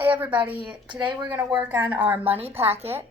Hey everybody, today we're going to work on our money packet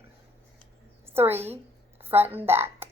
3, front and back.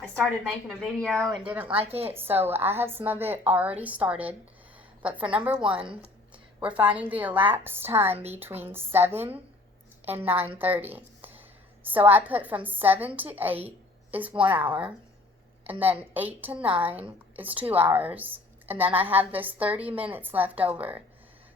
I started making a video and didn't like it, so I have some of it already started. But for number 1, we're finding the elapsed time between 7 and 9:30. So I put from 7 to 8 is 1 hour, and then 8 to 9 is 2 hours. And then I have this 30 minutes left over.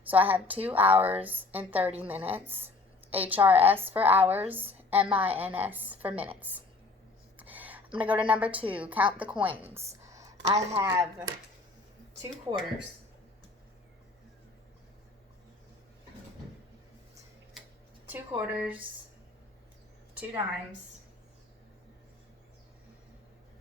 So I have 2 hours and 30 minutes. HRS for hours, MINS for minutes. I'm going to go to number 2, count the coins. I have 2 quarters, 2 quarters, 2 dimes,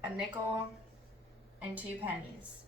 a nickel, and 2 pennies.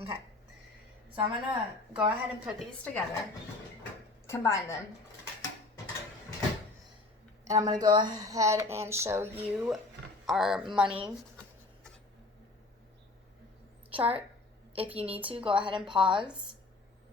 Okay, so I'm gonna go ahead and put these together, combine them, and I'm gonna go ahead and show you our money chart. If you need to, go ahead and pause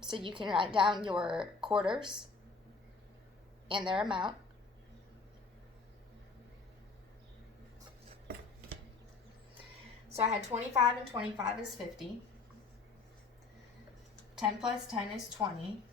so you can write down your quarters and their amount. So I had 25 and 25 is 50. 10 plus 10 is 20.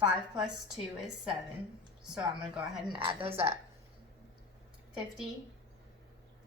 5 plus 2 is 7. So I'm going to go ahead and add those up. 50,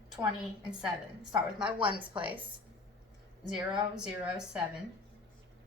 20, and 7. Start with my ones place. 0, 0, 7.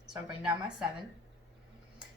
So I'll bring down my 7.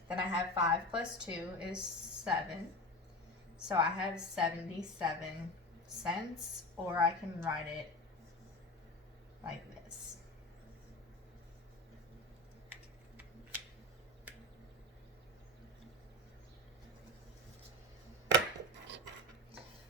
Then I have 5 plus 2 is 7. So I have 77 cents, or I can write it like this.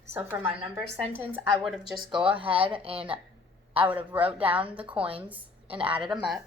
So for my number sentence, I would have just go ahead and I would have wrote down the coins and added them up.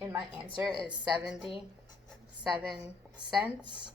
And my answer is 77 cents,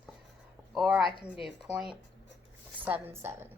or I can do 0.77.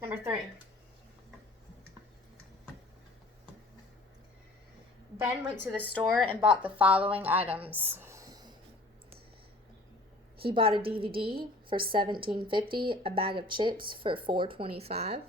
Number 3. Ben went to the store and bought the following items. He bought a DVD for $17.50, a bag of chips for $4.25,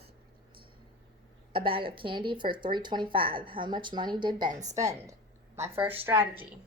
a bag of candy for $3.25. How much money did Ben spend? My first strategy.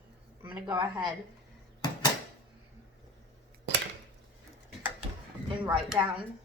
I'm going to go ahead and write down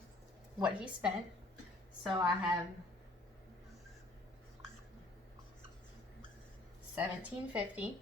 what he spent. So I have $17.50.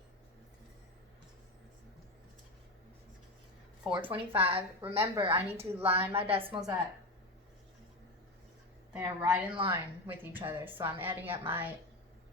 $4.25. Remember, I need to line my decimals up. They are right in line with each other. So I'm adding up my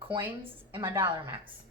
coins and my dollar amounts.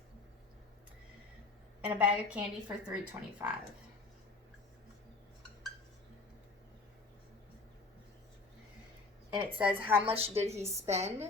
And a bag of candy for $3.25. And it says how much did he spend.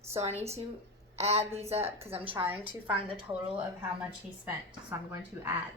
So I need to add these up because I'm trying to find the total of how much he spent. So I'm going to add.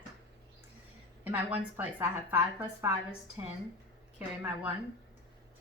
In my ones place, I have 5 plus 5 is 10. Carry my 1.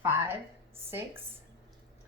5, 6,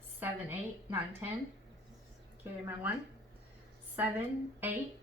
7, 8, 9, 10. Carry my 1. 7, 8,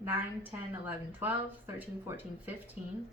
9, 10, 11, 12, 13, 14, 15.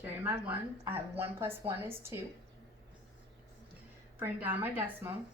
Carry my 1. I have 1 plus 1 is 2. Bring down my decimal.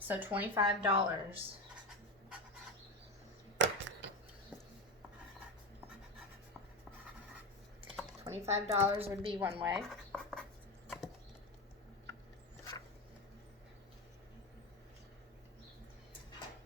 So $25. $25 would be one way.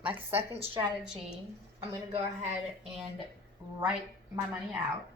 My second strategy, I'm going to go ahead and write my money out.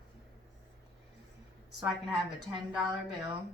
So I can have a $10 bill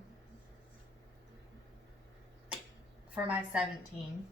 for my 17.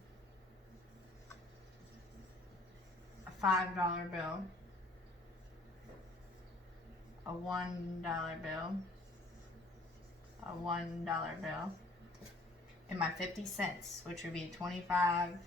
A $5 bill. A $1 bill, a $1 bill, and my 50 cents, which would be 25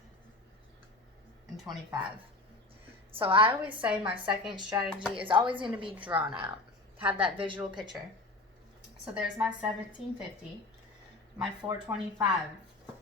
and 25. So I always say my second strategy is always going to be drawn out. Have that visual picture. So there's my $17.50, my $4.25.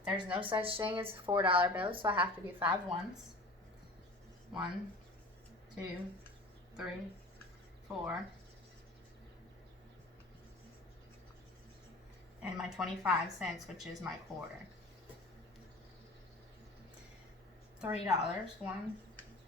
There's no such thing as $4 bills, so I have to do 5 ones. 1, 2, 3, 4. And my 25 cents, which is my quarter. $3. 1,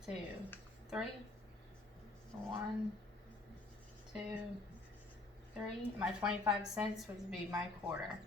2, 3. 1, 2, 3. My 25 cents would be my quarter.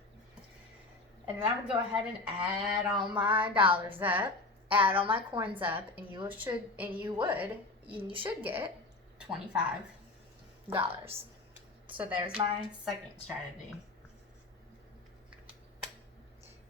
And then I would go ahead and add all my dollars up, add all my coins up, and you should get $25. So there's my second strategy.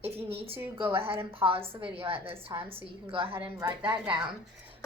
If you need to, go ahead and pause the video at this time so you can go ahead and write that down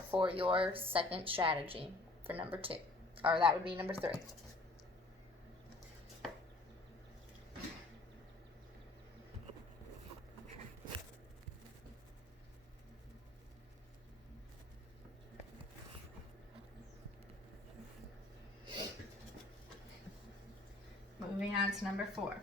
for your second strategy for number 2. Or that would be number 3. Moving on to number 4.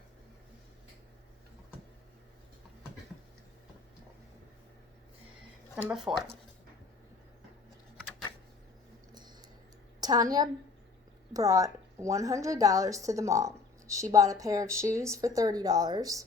Number 4. Tanya brought $100 to the mall. She bought a pair of shoes for $30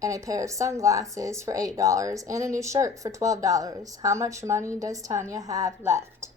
and a pair of sunglasses for $8 and a new shirt for $12. How much money does Tanya have left?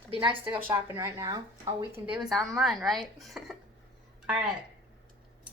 It'd be nice to go shopping right now. All we can do is online, right? Alright.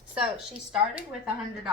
So she started with $100.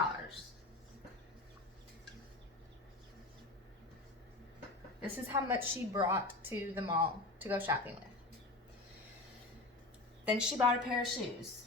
This is how much she brought to the mall to go shopping with. Then she bought a pair of shoes.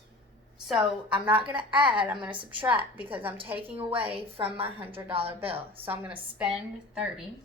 So I'm not going to add, I'm going to subtract because I'm taking away from my $100 bill. So I'm going to spend $30.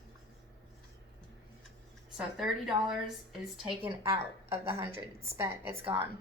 So $30 is taken out of the $100. It's spent, it's gone.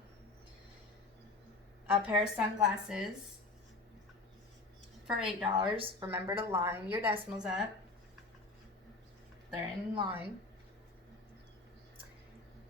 A pair of sunglasses for $8. Remember to line your decimals up. They're in line.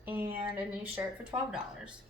And a new shirt for $12.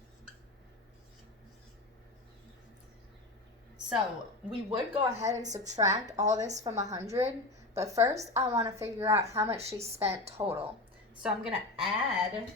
So we would go ahead and subtract all this from 100, but first I want to figure out how much she spent total. So I'm going to add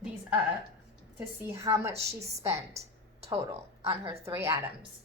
these up to see how much she spent total on her 3 items.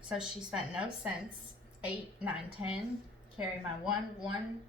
So she spent no cents. 8, 9, 10. Carry my 1,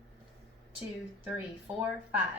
2, 3, 4, 5.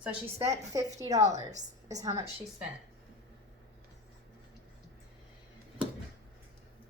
So she spent $50 is how much she spent.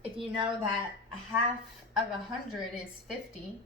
If you know that half of 100 is 50,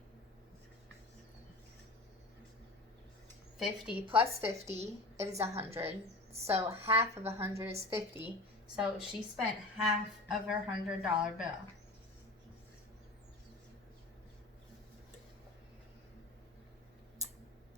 50 plus 50 is 100. So half of 100 is 50. So she spent half of her $100 bill.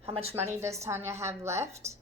How much money does Tanya have left?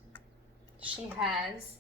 She has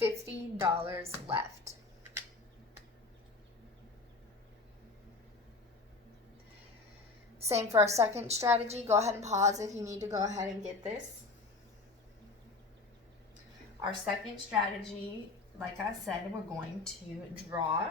$50 left. Same for our second strategy. Go ahead and pause if you need to go ahead and get this. Our second strategy, like I said, we're going to draw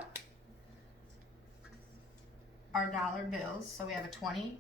our dollar bills. So we have a 20,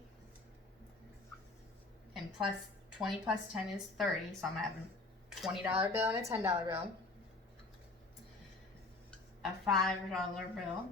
and plus 20 plus 10 is 30. So I'm going to have a $20 bill and a $10 bill, a $5 bill,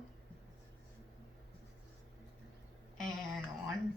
and 1,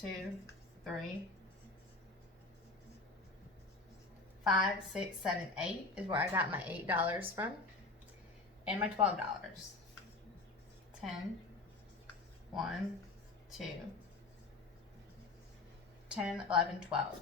2, 3, 5, 6, 7, 8 is where I got my $8 from, and my $12. 10, 1, 2, 10, 11, 12.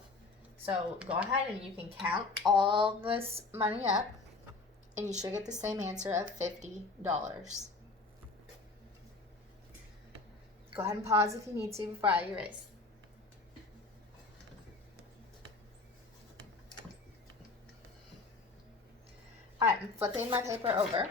So go ahead and you can count all this money up, and you should get the same answer of $50. Go ahead and pause if you need to before I erase. Alright, I'm flipping my paper over,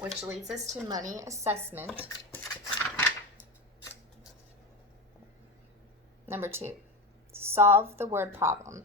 which leads us to money assessment. Number 2, solve the word problem.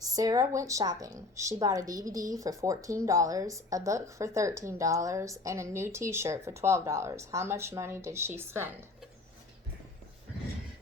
Sarah went shopping. She bought a DVD for $14, a book for $13, and a new t-shirt for $12. How much money did she spend?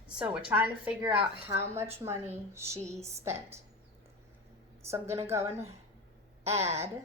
So we're trying to figure out how much money she spent. So I'm going to go and add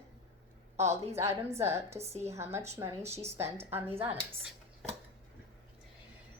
all these items up to see how much money she spent on these items.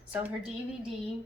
So her DVD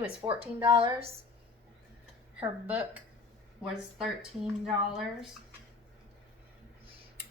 was $14. Her book was $13.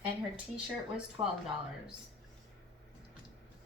And her t-shirt was $12.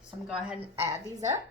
So I'm going to go ahead and add these up.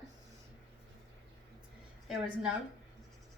There was no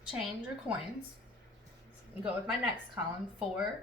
change or coins. So go with my next column. 4,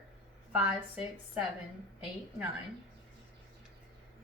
5, 6, 7, 8, 9.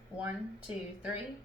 1, 2, 3.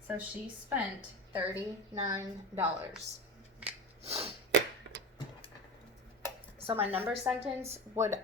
So she spent $39. So my number sentence would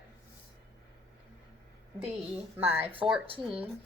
be my 14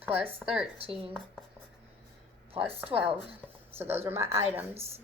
plus 13 plus 12. So those were my items.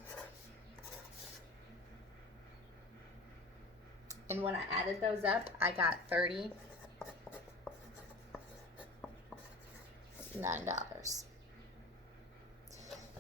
And when I added those up, I got $39.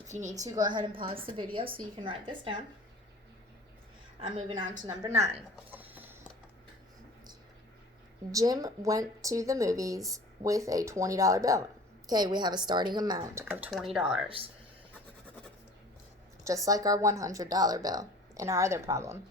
If you need to, go ahead and pause the video so you can write this down. I'm moving on to number 9. Jim went to the movies with a $20 bill. Okay, we have a starting amount of $20. Just like our $100 bill in our other problem.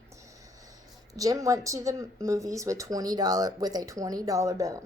Jim went to the movies with a $20 bill.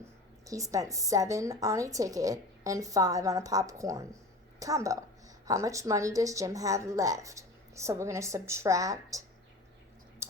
He spent $7 on a ticket and $5 on a popcorn combo. How much money does Jim have left? So we're going to subtract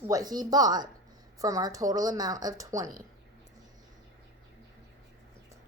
what he bought from our total amount of $20.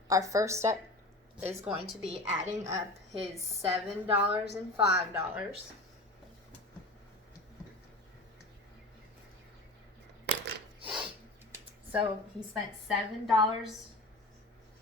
Our first step is going to be adding up his $7 and $5. So he spent $7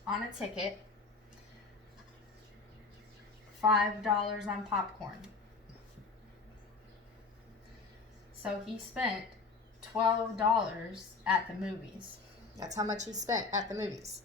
on a ticket, $5 on popcorn. So he spent $12 at the movies. That's how much he spent at the movies.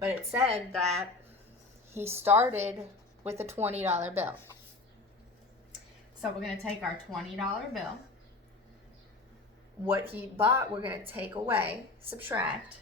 But it said that he started with a $20 bill. So we're going to take our $20 bill. What he bought, we're going to take away, subtract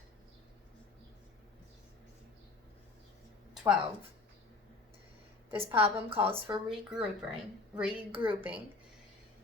12. This problem calls for regrouping.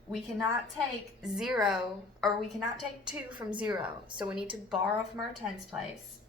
We cannot take 0, or we cannot take 2 from 0. So we need to borrow from our tens place.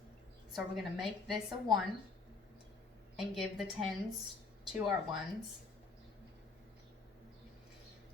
So we're going to make this a 1 and give the tens to our ones.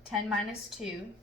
10 minus 2,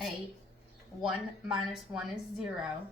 8. 1 minus 1 is 0.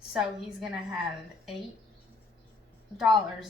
So he's going to have $8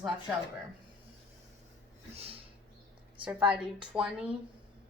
left over. So if I do 20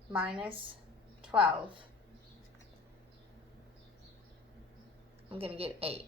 minus 12, I'm going to get 8.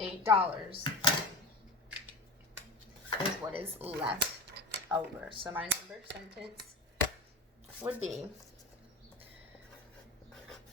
$8 is what is left over. So my number sentence would be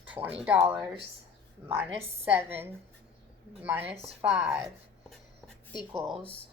$20 minus 7 minus 5 equals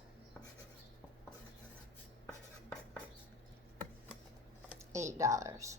$8.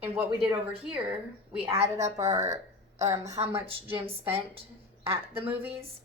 And what we did over here, we added up our how much Jim spent at the movies.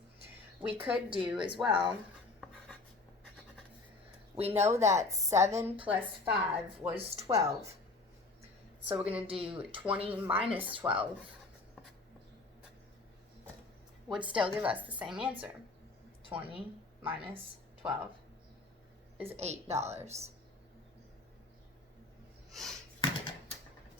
We could do as well. We know that 7 plus 5 was 12. So we're going to do 20 minus 12 would still give us the same answer. 20 minus 12 is $8.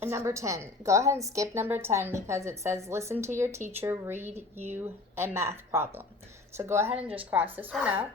And number 10, go ahead and skip number 10 because it says listen to your teacher read you a math problem. So go ahead and just cross this one out.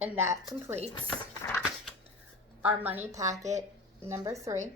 And that completes our money packet number 3.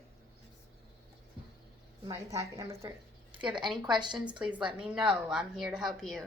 Money packet number 3. If you have any questions, please let me know. I'm here to help you.